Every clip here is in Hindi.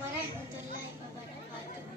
वरहमतुल्लाहि वबरकातुहू।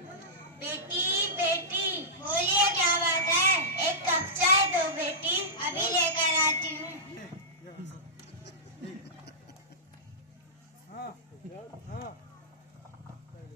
बेटी बेटी बोलिए, क्या बात है? एक कप चाय दो बेटी, अभी लेकर आती हूँ।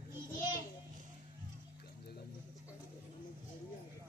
लीजिए।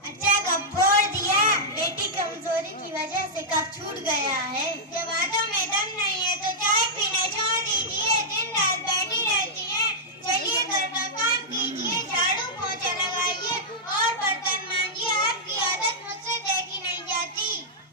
अच्छा, कप फोड़ दिया। बेटी कमजोरी की वजह से कप छूट गया है। जब आदम में दम नहीं है तो चाय पीना छोड़ दीजिए। दिन रात बैठी रहती है। चलिए घर का काम कीजिए, झाड़ू पोछा लगाइए और बर्तन मांजिए। आपकी आदत मुझसे देखी नहीं जाती।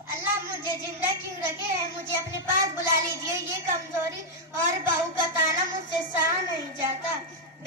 अल्लाह मुझे जिंदा क्यों रखे है, मुझे अपने पास बुला लीजिए। ये कमजोरी और बहू का ताना मुझसे सहा नहीं जाता।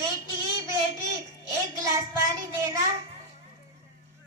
बेटी बेटी एक गिलास पानी देना।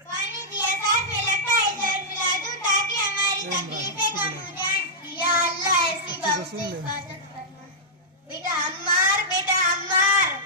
पानी दिया, साथ में लगता है जहर मिला दूं ताकि हमारी तकलीफें कम हो जाएं। या अल्लाह ऐसी बहू से हिफाजत करना। बेटा अम्मार, बेटा अम्मार।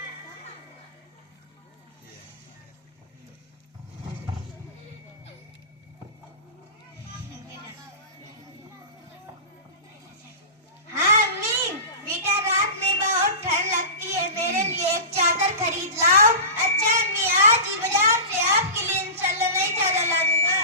हाँ अम्मी, बेटा रात में बहुत ठंड लगती है, मेरे लिए एक चादर खरीद लाओ। अच्छा अम्मी, आज ही बाजार से आपके लिए इंशाल्लाह नई चादर ला दूंगा।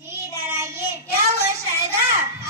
जी इधर आइए। क्या हुआ शायदा?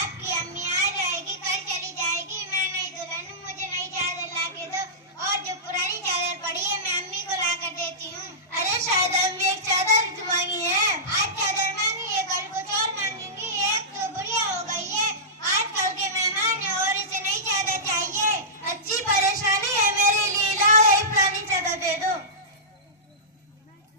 आपकी अम्मी आ जाएगी, कल चली जाएगी। मैं नई दुल्हन हूँ, मुझे नई चादर ला के दो। और जो पुरानी चादर पड़ी है मैं अम्मी को ला कर देती हूँ। अरे शायदा अम्मी एक चादर मांगी है। आज चादर मांगी है, कल कुछ और मांगेंगी। एक तो बुढ़िया हो गई है, आजकल के मेहमान है और इसे नई चादर चाहिए। अच्छी परेशानी है मेरे लिए, लाओ यही पुरानी चादर दे दो।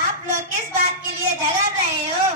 आप लोग किस बात के लिए झगड़ रहे हो?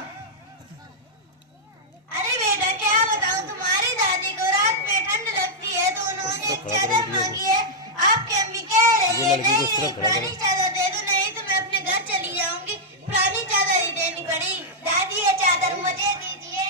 अरे बेटा क्या बताऊं, तुम्हारी दादी को रात में ठंड लगती है तो उन्होंने एक चादर मांगी है। आपकी अम्मी कह रही है नहीं पुरानी चादर दे दो, नहीं तो मैं अपने घर चली जाऊंगी। पुरानी चादर ही देनी पड़ी। दादी ये चादर मुझे दीजिए।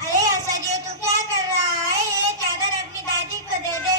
अरे असद, ये तू क्या कर रहा है? ये चादर अपनी दादी को दे दे।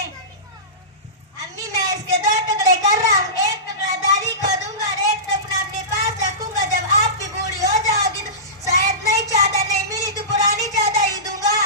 अम्मी मैं इसके दो टुकड़े कर रहा हूँ, एक टुकड़ा दादी को दूंगा और एक टुकड़ा अपने पास रखूंगा। जब आप भी बूढ़ी हो जाओगी तो शायद नई चादर नहीं मिली तो पुरानी चादर ही दूंगा।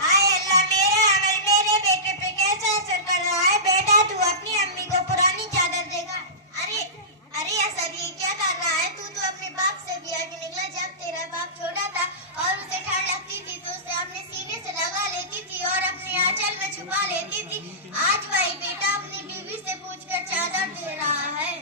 हाय अल्लाह, मेरा अमल मेरे बेटे पे कैसा असर कर रहा है। बेटा तू अपनी अम्मी को पुरानी चादर देगा। अरे अरे असद, ये क्या कर रहा है? तू तो अपने बाप से ब्याह के निकला। जब तेरा बाप छोटा था और उसे ठंड लगती थी तो उसे अपने सीने से लगा लेती थी और अपने आंचल में छुपा लेती थी। आज वही बेटा अपनी बीवी से पूछकर चादर दे रहा है।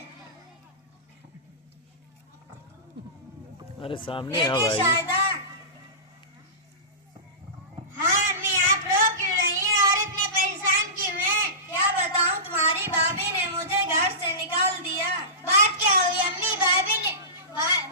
अरे सामने आओ भाई। शायदा हाँ अम्मी, आप रो क्यों रही हैं और इतने परेशान क्यों हैं? क्या बताऊं, तुम्हारी भाभी ने मुझे घर से निकाल दिया। बात क्या हुई अम्मी?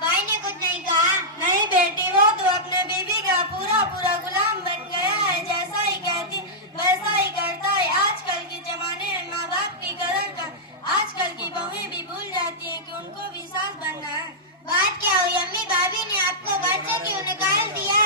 भाई ने कुछ नहीं कहा? नहीं बेटी, वो तो अपने बीवी का पूरा पूरा गुलाम बन गया है। जैसा ही कहती वैसा ही करता है। आजकल के जमाने में माँ बाप की कदर कर आजकल की बहुएं भी भूल जाती हैं कि उनको भी सास बनना है। बात क्या हुई अम्मी? भाभी ने आपको घर से क्यों निकाल दिया?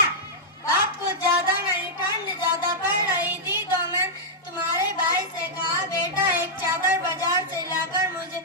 बात कुछ ज्यादा नहीं, ठंड ज्यादा पड़ रही थी तो मैं तुम्हारे भाई से कहा बेटा एक चादर बाजार से लाकर मुझे।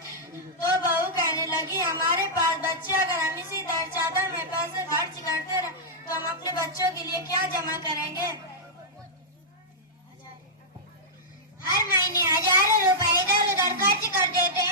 तो बहू कहने लगी हमारे पास बच्चे, अगर हम इसी तरह चादर में पैसे खर्च करते रहे तो हम अपने बच्चों के लिए क्या जमा करेंगे। हर महीने हजारों रुपए इधर उधर खर्च कर देते